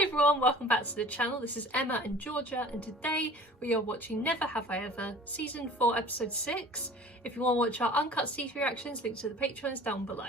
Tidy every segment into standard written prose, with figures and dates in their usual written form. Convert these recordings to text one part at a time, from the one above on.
Hi everyone, welcome back to the channel. This is Emma and Georgia, and today we are watching Never Have I Ever, Season 4, Episode 6. If you want to watch our uncut season reactions, links to the Patreons down below.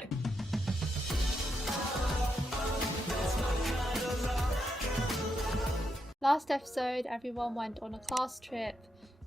Last episode, everyone went on a class trip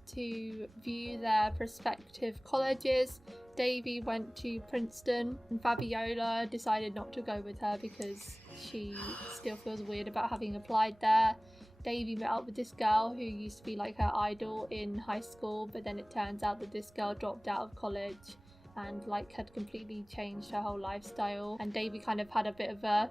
to view their prospective colleges. Devi went to Princeton and Fabiola decided not to go with her because she still feels weird about having applied there. Devi met up with this girl who used to be like her idol in high school, but then it turns out that this girl dropped out of college and like had completely changed her whole lifestyle, and Devi kind of had a bit of a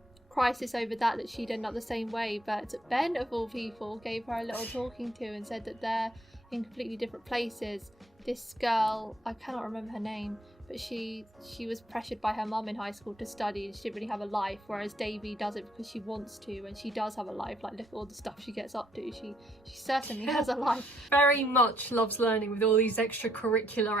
crisis over that she'd end up the same way. But Ben, of all people, gave her a little talking to and said that they're in completely different places. This girl, I cannot remember her name, but she was pressured by her mum in high school to study and she didn't really have a life, whereas Devi does it because she wants to, and she does have a life. Like, look at all the stuff she gets up to. She certainly has a life. Very much loves learning with all these extracurricular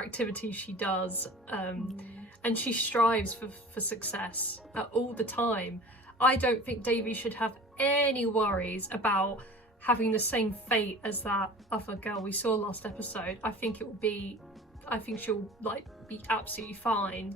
activities she does, and she strives for success all the time. I don't think Devi should have any worries about having the same fate as that other girl we saw last episode. I think she'll like be absolutely fine.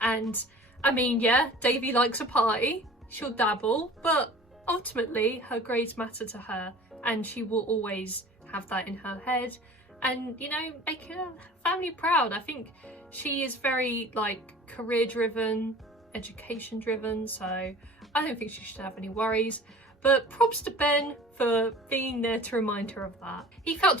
And I mean, yeah, Devi likes a party, she'll dabble, but ultimately her grades matter to her and she will always have that in her head and, you know, make her family proud. I think she is very like career driven, education driven, so I don't think she should have any worries. But props to Ben for being there to remind her of that. He felt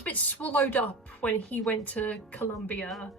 a bit swallowed up when he went to Columbia.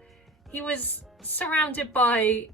He was surrounded by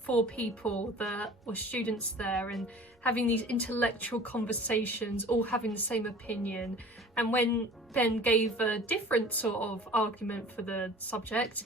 4 people that were students there and having these intellectual conversations, all having the same opinion. And when Ben gave a different sort of argument for the subject,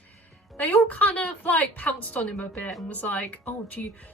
they all kind of like pounced on him a bit and was like, oh,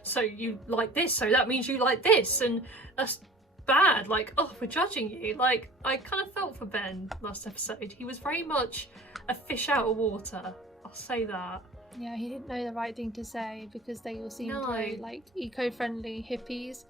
so you like this, so that means you like this, and that's bad, like, oh, we're judging you. Like, I kind of felt for Ben last episode. He was very much a fish out of water, I'll say that. Yeah, he didn't know the right thing to say because they all seemed very like eco-friendly hippies.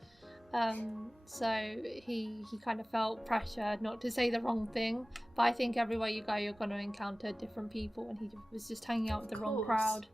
So he kind of felt pressure not to say the wrong thing. But I think everywhere you go, you're going to encounter different people, and he was just hanging out with the wrong crowd.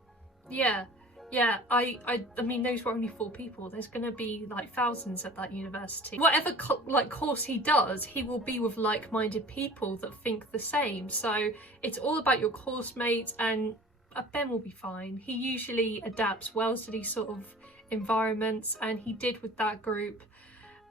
Yeah, I mean, those were only 4 people. There's going to be like thousands at that university. Whatever course he does, he will be with like-minded people that think the same. So it's all about your course mates, and Ben will be fine. He usually adapts well to these sort of environments, and he did with that group.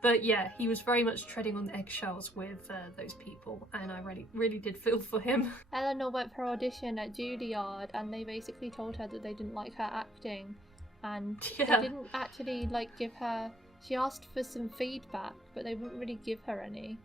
But yeah, he was very much treading on eggshells with those people, and I really did feel for him. Eleanor went for audition at Juilliard, and they basically told her that they didn't like her acting, and they didn't actually like give her. She asked for some feedback, but they wouldn't really give her any.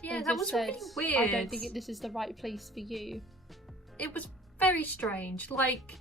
Yeah, they that was really weird. I don't think this is the right place for you. It was very strange. Like,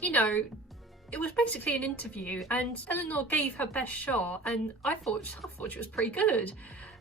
you know, it was basically an interview and Eleanor gave her best shot, and I thought she was pretty good.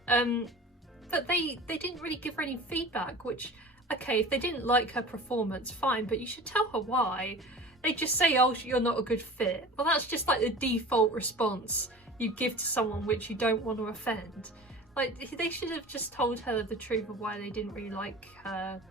But they didn't really give her any feedback, which, okay, if they didn't like her performance, fine, but you should tell her why. They just say, oh, you're not a good fit. Well, that's just like the default response you give to someone which you don't want to offend. Like, they should have just told her the truth of why they didn't really like her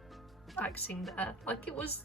acting there. Like, it was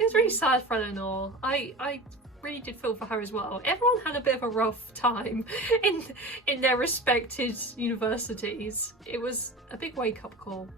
really sad for Eleanor. I really did feel for her as well. Everyone had a bit of a rough time in their respected universities. It was a big wake-up call.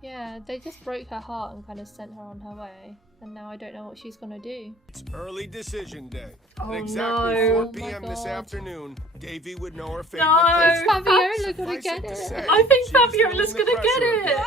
Yeah, they just broke her heart and kind of sent her on her way, and now I don't know what she's gonna do. It's early decision day. Oh, At exactly no. 4 p.m. this afternoon, Devi would know her favorite No, Fabiola gonna get it. I think Fabiola's gonna get it.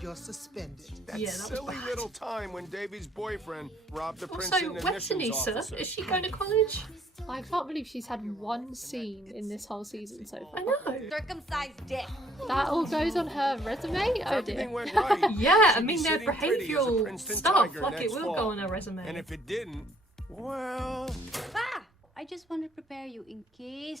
You're suspended. That silly little time when Devi's boyfriend robbed the Also, Princeton where's admissions Anissa? officer. Is she going to college? I can't believe she's had one scene in this whole season so far. I know. Circumcised dick. That all goes on her resume? Oh Everything dear. went right. Yeah, I She'd be mean, their sitting pretty as a behavioural Princeton stuff, tiger like it next will fall. go on her resume. And if it didn't, well... Ah! I just want to prepare you in case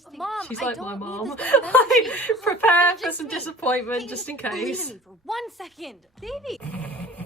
things... Mom, She's I like don't my need mom. this kind of energy. Prepare for Just some me. disappointment, Please just in believe case. in me for 1 second. Davey!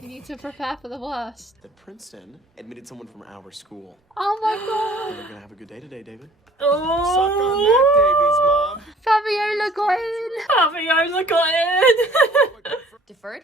You need to prepare for the worst. That Princeton admitted someone from our school. Oh my god! You're gonna have a good day today, David. Suck on that, Davies, Mom. Fabiola got in. Fabiola got in. Deferred?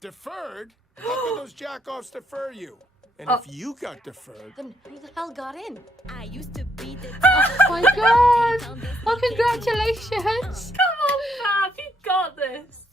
Deferred? How could those jackoffs defer you? And if you got deferred... Then who the hell got in? I used to be the Oh my god! Oh, congratulations! Come on, Fab, you got this.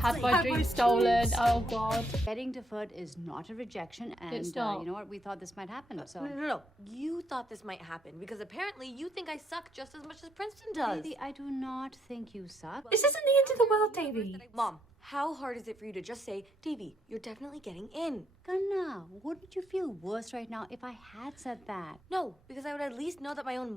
Had my dream stolen. Oh god. Getting deferred is not a rejection, and It's not. you know what? We thought this might happen, so. No. You thought this might happen because apparently you think I suck just as much as Princeton does. Davy, I do not think you suck. This isn't the end of the world, Davy. Mom, how hard is it for you to just say, Davy, you're definitely getting in? Gunna, wouldn't you feel worse right now if I had said that? No, because I would at least know that my own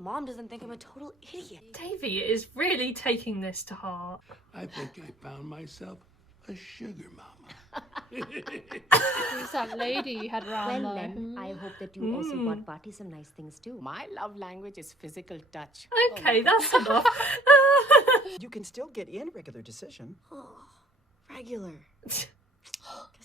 mom doesn't think I'm a total idiot. Davy is really taking this to heart. I think I found myself a sugar mama. Who's that lady you had around Well, though? then, I hope that you also bought Pati some nice things too. My love language is physical touch. Okay, that's enough. You can still get in regular decision. Regular. Guess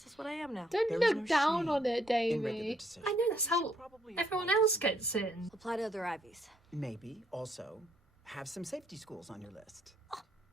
that's what I am now. Don't There is look no down shame on it, in regular Davy. decision. I know that's how everyone else gets in. Apply to other Ivies. Maybe also have some safety schools on your list.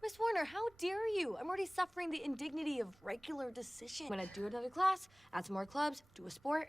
Miss Warner, how dare you? I'm already suffering the indignity of regular decision. When I do another class, add some more clubs, do a sport.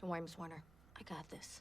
Don't worry, Miss Warner. I got this.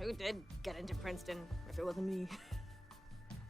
Who did get into Princeton if it wasn't me?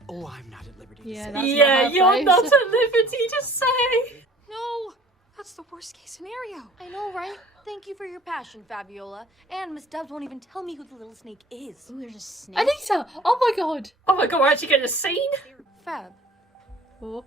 Oh, I'm not at liberty to Yeah, say. that's Yeah, not her you're place. not at liberty to say. No, that's the worst case scenario. I know, right? Thank you for your passion, Fabiola. And Miss Stubbs won't even tell me who the little snake is. Ooh, there's a snake. Anita! Oh my god! Oh my god, we're actually getting a scene? Fab, Oh.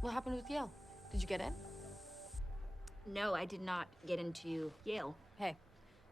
what happened with Yale? Did you get in? No, I did not get into Yale. Hey,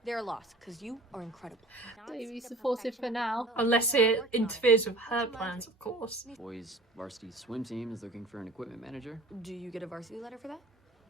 they're lost, because you are incredible. Davy's supportive for now. Unless it interferes with her plans, of course. Boys varsity swim team is looking for an equipment manager. Do you get a varsity letter for that?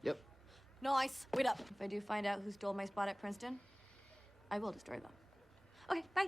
Yep. Nice. Wait up. If I do find out who stole my spot at Princeton, I will destroy them. Okay, bye.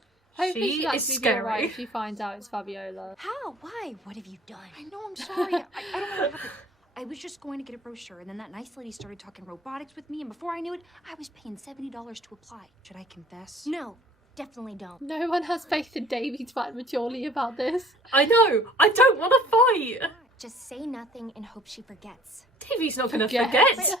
Hopefully She she'll is actually be alright scary. if she finds out it's Fabiola. How? Why? What have you done? I know, I'm sorry. I don't know what happened. I was just going to get a brochure, and then that nice lady started talking robotics with me, and before I knew it, I was paying $70 to apply. Should I confess? No, definitely don't. No one has faith in Davy to act maturely about this. I know, I don't want to fight. Just say nothing and hope she forgets. Davy's not going to Forget. forget. But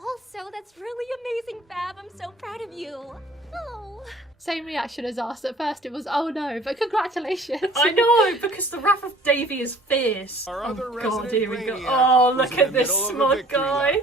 also, that's really amazing, Fab. I'm so proud of you. Oh. Same reaction as us. At first it was, oh no, but congratulations. I know, because the wrath of Davy is fierce. Our Oh other god, resident here we go. brainiac Oh, was look in the at this middle of a smug victory guy. lap.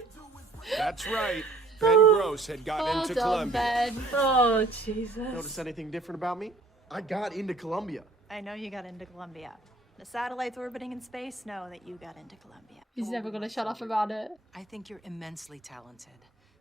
That's right. Ben Gross had gotten Well into done, Columbia. Ben. Oh, Jesus. Notice anything different about me? I got into Columbia. I know you got into Columbia. The satellites orbiting in space know that you got into Columbia. He's never gonna shut up about it. I think you're immensely talented.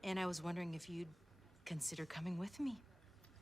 And I was wondering if you'd consider coming with me.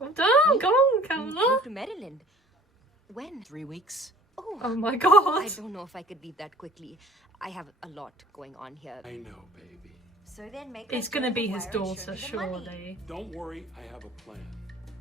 Well done, go on, Kamala. Move to Maryland. When? 3 weeks. Oh my god. I don't know if I could leave that quickly. I have a lot going on here. I know, baby. So then make It's gonna be his daughter, surely. Don't worry, I have a plan.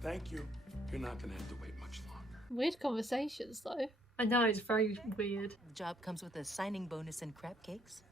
Thank you. You're not gonna have to wait much longer. Weird conversations though. I know, it's very weird. The job comes with a signing bonus and crab cakes.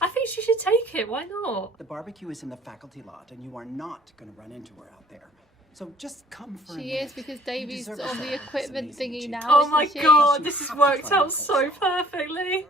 I think she should take it, why not? The barbecue is in the faculty lot, and you are not going to run into her out there. So just come for a She minute. is because Davy's You on deserve the this equipment amazing thingy achievement. now. Oh my isn't she? god, this has worked out so perfectly.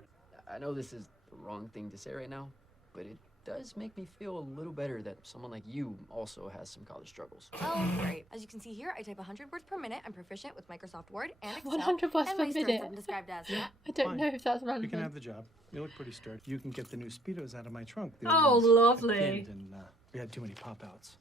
I know this is the wrong thing to say right now, but it does make me feel a little better that someone like you also has some college struggles. Oh, great. As you can see here, I type 100 words per minute. I'm proficient with Microsoft Word and Excel. 100 words and per my strengths minute. have been described as I don't know if that's relevant. You can have the job. You look pretty sturdy. You can get the new Speedos out of my trunk. The Oh, old ones got lovely. thinned And we had too many pop-outs.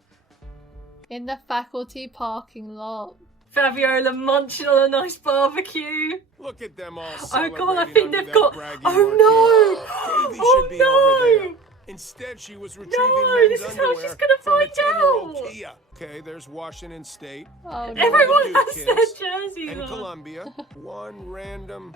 In the faculty parking lot. Fabiola munching on a nice barbecue. Look at them all Oh god, I celebrating think under they've that got. braggy Oh marquee. no! Davy Oh should be over no! there. Instead, she was retrieving No, men's this is how underwear she's gonna from a find 10-year-old out. Kia. Okay, there's Washington State. Oh no. Everyone Duke has kids their jerseys and on. Columbia. One random.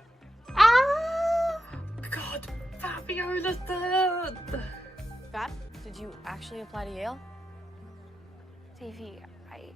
Ah! God, Fabiola's there. Fab, did you actually apply to Yale? Davy, I...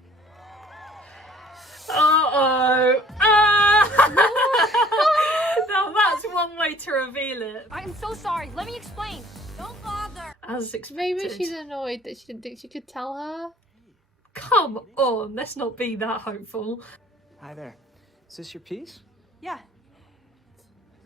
Uh-oh. Ah! Now that's one way to reveal it. I'm so sorry. Let me explain. Don't bother. As expected. Maybe she's annoyed that she didn't think she could tell her. Come on, let's not be that hopeful. Hi there. Is this your piece? Yeah.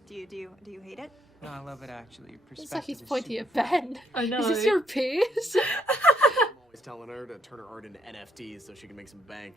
Do you hate it? No, I love it actually. Your It's like he's perspective is pointing super at Ben. I know. Is this your peers? I'm always telling her to turn her art into NFTs so she can make some bank.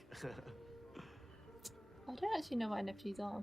I don't actually know what NFTs are.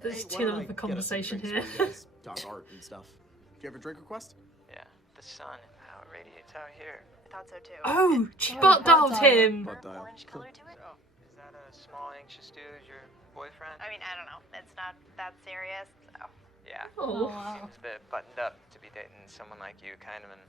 There's Hey, why too don't long I of a get us some conversation drinks here. while you guys talk art and stuff. Do you have a drink request? Yeah, the sun and how it radiates out here. I thought so too. Oh, she butt dialed him. Butt dial. Orange color to it? Oh, is that a small anxious dude, your boyfriend? I mean, I don't know. It's not that serious. So. Yeah. Oh. wow. Seems a bit buttoned up to be dating someone like you, kind of an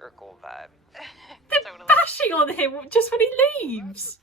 Urkel vibe. They're bashing on him just when he leaves.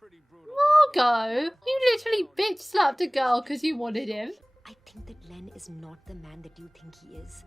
Margot, you literally bitch slapped a girl because you wanted him. I think that Len is not the man that you think he is.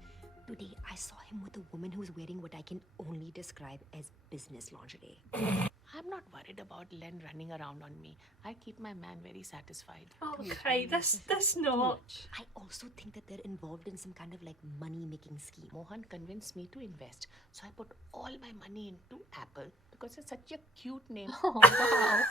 Today, I saw him with a woman who's wearing what I can only describe as business lingerie. I'm not worried about Len running around on me. I keep my man very satisfied. Okay, that's not. I also think that they're involved in some kind of like money-making scheme. Mohan convinced me to invest, so I put all my money into Apple because it's such a cute name. Oh, wow.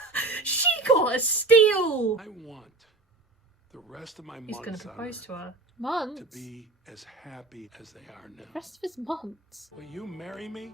She got a steal. I want the rest of my He's going months to on propose Earth to her. Months? to be as happy as they are now. The rest of his months. Will you marry me?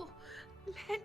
Oh, Len,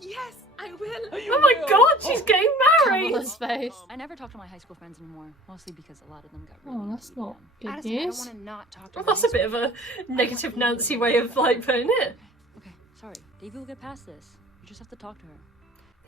yes, I will. Oh my god, she's getting married. Kamala's face. I never talk to my high school friends anymore, mostly because a lot of them got Oh, really that's not good Addison, I don't news. want to not talk to Well, my that's a high bit of a negative Nancy way of like putting it. Okay, sorry. Davey will get past this. You just have to talk to her.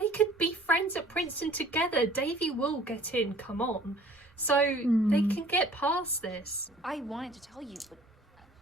They could be friends at Princeton together. Davey will get in, come on. So they can get past this. I wanted to tell you, but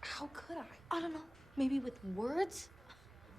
how could I? I don't know. Maybe with words?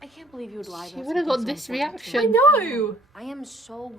I can't believe you would lie She about would have got something this so important to me. reaction. I know. I am so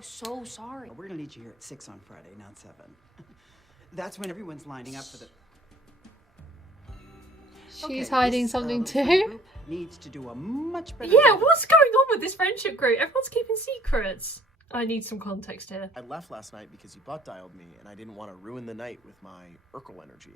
sorry. We're gonna need you here at 6 on Friday, not 7. That's when everyone's lining up for the... She's Okay, hiding this, something little friend too. group needs to do a much better Yeah, job. what's going on with this friendship group? Everyone's keeping secrets. I need some context here. I left last night because you butt dialed me, and I didn't want to ruin the night with my Urkel energy.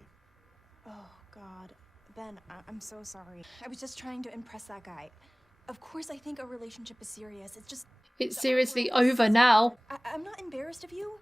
Oh, God. Ben, I'm so sorry. I was just trying to impress that guy. Of course I think a relationship is serious. It's just... It's seriously over now. I'm not embarrassed of you.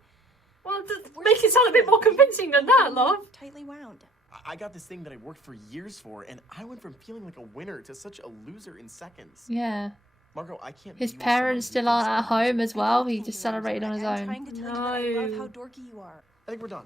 Well, make it sound a bit more convincing than that, love. Tightly wound. I got this thing that I worked for years for, and I went from feeling like a winner to such a loser in seconds. Yeah. Margot, I can't. His be with parents someone still who aren't thinks at home as well. He just celebrated on his I'm own. trying to tell you that I love how dorky you are. I think we're done.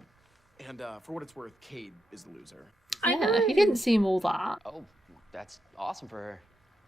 And for what it's worth, Cade is the loser. Yeah, he didn't seem all that. Oh, that's awesome for her.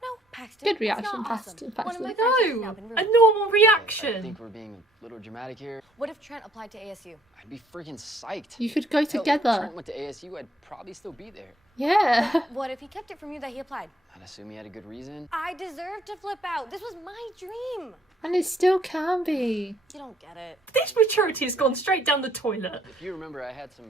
No, Paxton. Good it's reaction, not awesome. Paxton. One of my Paxton. friends has now No, been a ruined. normal I reaction. think we're being a little dramatic here. What if Trent applied to ASU? I'd be freaking psyched. You could go Hell, if together. Trent went to ASU, I'd probably still be there. Yeah. What if he kept it from you that he applied? I'd assume he had a good reason. I deserve to flip out. This was my dream. And it still can be. You don't get it. This maturity has gone straight down the toilet. If you remember, I had some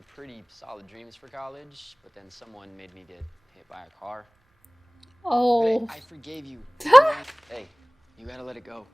pretty solid dreams for college, but then someone made me get hit by a car. Oh. But I forgave you. Hey, you gotta let it go. All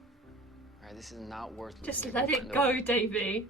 right, this is not worth losing Just your let good it friend go, over. Davey.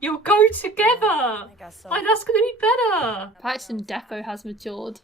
You'll go together. I guess so. And that's gonna be better. Paxton defo has matured.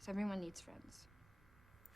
So everyone needs friends.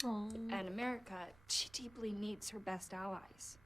Oh. And America, she deeply needs her best allies.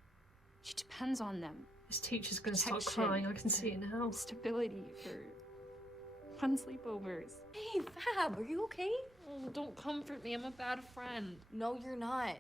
She depends on them. This teacher's gonna start Protection crying. I can see it now. Stability for fun sleepovers. Hey, Fab, are you okay? Oh, don't comfort me. I'm a bad friend. No, you're not.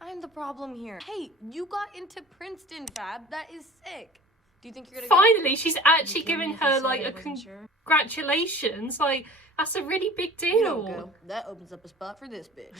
I'm the problem here. Hey, you got into Princeton, Fab. That is sick. Do you think you're gonna Finally, she's actually You kidding giving me if I her said like I a wasn't sure? congratulations. Like that's a really big You don't deal. go. That opens up a spot for this bitch.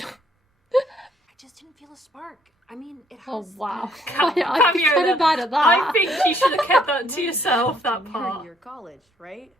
I just didn't feel a spark. I mean, it has. Oh wow. Fabiola, I'd be kind of bad at that. I think you should have kept that to yourself. That Near part. your college, right?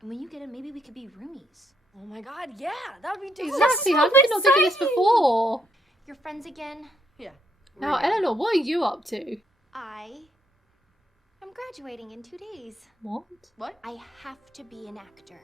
And when you get in, maybe we could be roomies. Oh my god, yeah, that would be dope. Exactly. How did you not think of this before? You're friends again? Yeah. Now, Eleanor, what are you up to? I'm graduating in 2 days. What? What? I have to be an actor.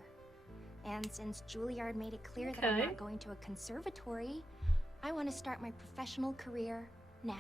And since Juilliard made it clear that I'm Okay. not going to a conservatory, I want to start my professional career now.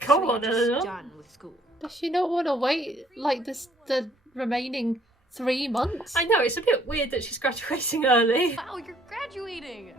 Come So on, you're just Eleanor. done with school. Does she not want to wait like the remaining 3 months? I know it's a bit weird that she's graduating early. Wow, you're graduating.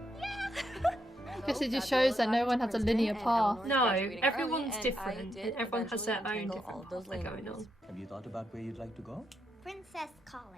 I guess it just shows that no one has a linear path. No, everyone's different, and everyone has their own different path they're going on. Have you thought about where you'd like to go? Princess College.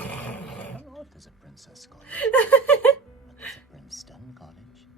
I don't know if there's a princess college. But there's a Princeton college.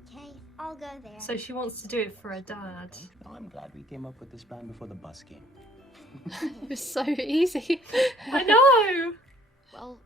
Okay, I'll go there. So she wants to do it for her dad. No, I'm glad we came up with this plan before the bus came. It was so easy. I know. Well,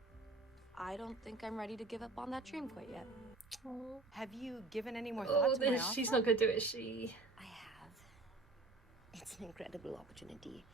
I don't think I'm ready to give up on that dream quite yet. Oh. Have you given any more Oh, thought to my offer? she's not gonna do it, is she? I have. It's an incredible opportunity.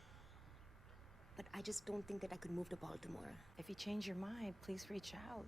But I just don't think that I could move to Baltimore. If you change your mind, please reach out.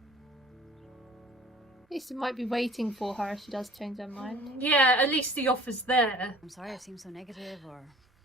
At least it might be waiting for her if she does change her mind. Yeah, at least the offer's there. I'm sorry I seem so negative or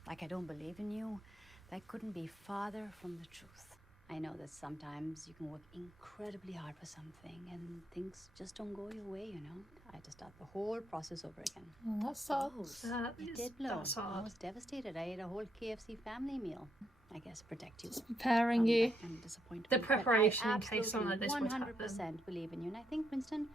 like I don't believe in you. That couldn't be farther from the truth. I know that sometimes you can work incredibly hard for something and things just don't go your way, you know. I had to start the whole process over again. Oh, that sucks. It did blow. That's I hard. was devastated. I ate a whole KFC family meal. I guess to protect you. Just preparing you. And disappointment. The But preparation I in case something like this would happen. 100% believe in you. And I think Princeton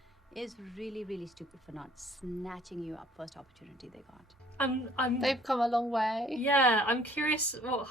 is really, really stupid for not snatching you up first opportunity they got. They've come a long way. Yeah, I'm curious what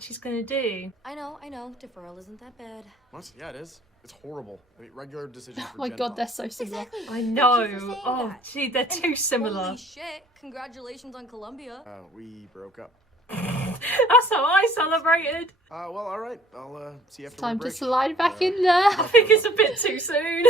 she's gonna do. I know. Deferral isn't that bad. What? Yeah, it is. It's horrible. I mean, regular decisions for Oh my Gen god, Pop. they're so similar. I know. Thank you for saying Oh, that. gee, they're too similar. Holy shit! Congratulations on Columbia. We broke up. That's how I celebrated. Well, all right. I'll see you after Time break. to slide back in there. I think it's a bit too soon.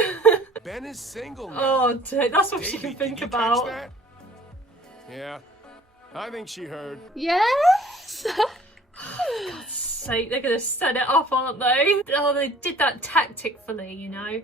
Ben is single now. Oh, that's what she Davey, can think did you about. catch that? Yeah, I think she heard. Yes! God's sake, they're gonna set it up, aren't they? Oh, they did that tactfully, you know.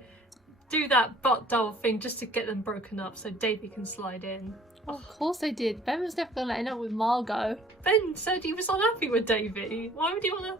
Do that butt doll thing just to get them broken up so Davey can slide in. Oh, of course they did. Ben was never going to end up with Margot. Ben said he was unhappy with Davey. Why would he want to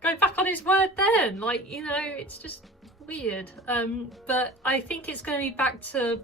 go back on his word then? Like, you know, it's just weird. But I think it's going to be back to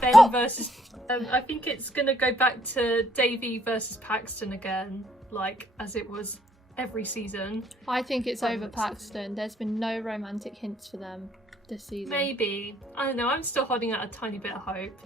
Ben versus... I think it's going to go back to Davey versus Paxton again, like, as it was every season. I think it's over Paxton. There's been no romantic hints for them this season. Maybe. I don't know. I'm still holding out a tiny bit of hope.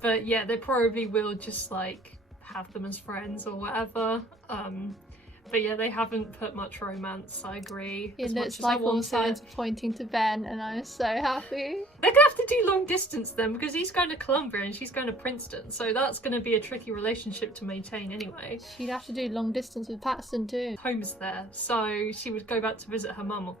But yeah, they probably will just like have them as friends or whatever. But yeah, they haven't put much romance, I agree. It looks like all signs are pointing to Ben and I'm so happy. They're gonna have to do long distance then because he's going to Columbia and she's going to Princeton. So that's gonna be a tricky relationship to maintain anyway. She'd have to do long distance with Paxton too. Home's there. So she would go back to visit her mum, of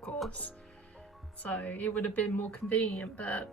course. So it would have been more convenient, but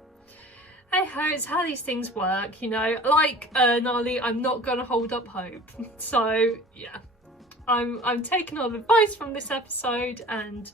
hey ho, it's how these things work, you know. Like Nali, I'm not gonna hold up hope. So yeah, I'm taking on advice from this episode and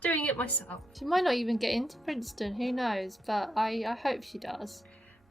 doing it myself. She might not even get into Princeton, who knows? But I hope she does.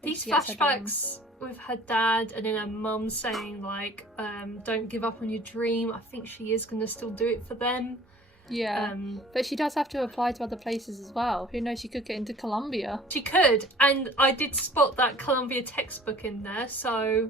These flashbacks with her dad and then her mum saying like, don't give up on your dream. I think she is gonna still do it for them. Yeah, but she does have to apply to other places as well. Who knows, she could get into Columbia. She could, and I did spot that Columbia textbook in there, so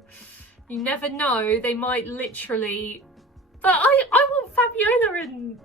you never know, they might literally... But I want Fabiola and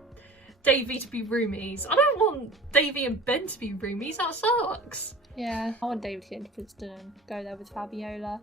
Devi to be roomies. I don't want Devi and Ben to be roomies, that sucks. Yeah, I want David to get into Princeton and go there with Fabiola.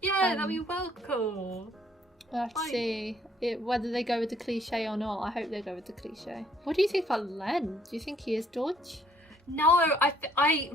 Yeah, that'd be well cool. We'll have to see whether they go with the cliche or not. I hope they go with the cliche. What do you think about Len? Do you think he is dodge? No, I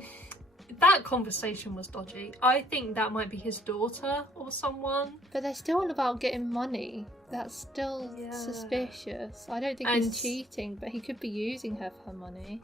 that conversation was dodgy. I think that might be his daughter or someone. But they're still on about getting money. That's still suspicious. I don't think he's cheating, but he could be using her for her money.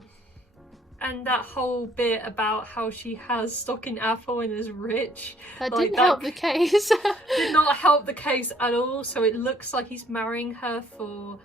And that whole bit about how she has stock in Apple and is rich. That didn't help the case. Did not help the case at all. So it looks like he's marrying her for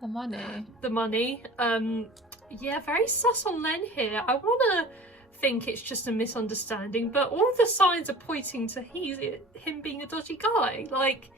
the money. The money. Yeah, very sus on Len here. I want to think it's just a misunderstanding, but all the signs are pointing to him being a dodgy guy. Like,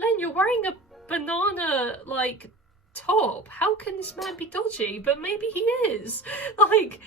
Len, you're wearing a banana, like, top. How can this man be dodgy? But maybe he is. Like,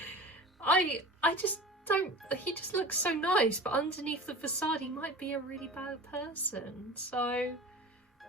I just don't... He just looks so nice, but underneath the facade he might be a really bad person. So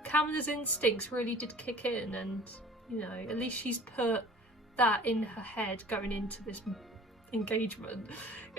Kamala's instincts really did kick in, and, you know, at least she's put that in her head going into engagement.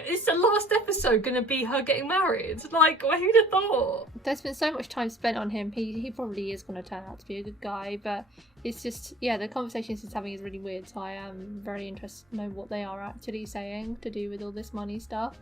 Is the last episode going to be her getting married? Like, who'd have thought? There's been so much time spent on him. He probably is going to turn out to be a good guy, but it's just, yeah, the conversations he's having is really weird, so I am very interested to know what they are actually saying to do with all this money stuff.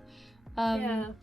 Yeah.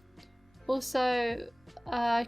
Also,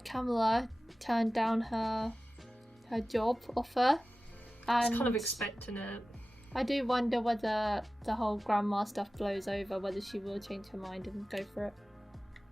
Kamala turned down her job offer. I was And kind of expecting it. I do wonder whether the whole grandma stuff blows over, whether she will change her mind and go for it.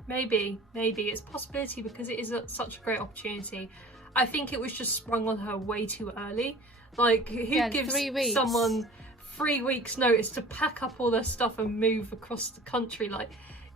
Maybe. It's a possibility because it is such a great opportunity. I think it was just sprung on her way too early. Like, who gives 3 weeks. someone 3 weeks notice to pack up all their stuff and move across the country? Like,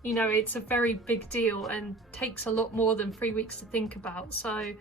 you know, it's a very big deal and takes a lot more than 3 weeks to think about. So,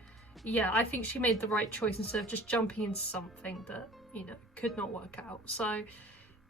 yeah, I think she made the right choice instead of just jumping into something that, you know, could not work out. So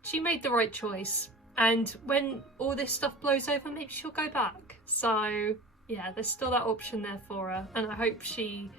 she made the right choice, and when all this stuff blows over, maybe she'll go back. So yeah, there's still that option there for her, and I hope she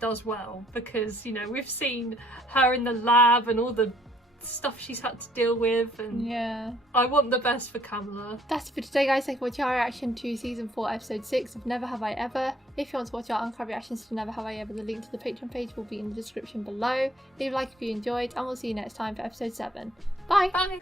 does well, because, you know, we've seen her in the lab and all the stuff she's had to deal with, and yeah, I want the best for Kamala. That's it for today, guys. Thank you for watching our reaction to season 4 episode 6 of Never Have I Ever. If you want to watch our uncut reactions to Never Have I Ever, the link to the Patreon page will be in the description below. Leave a like if you enjoyed, and we'll see you next time for episode 7. Bye! Bye!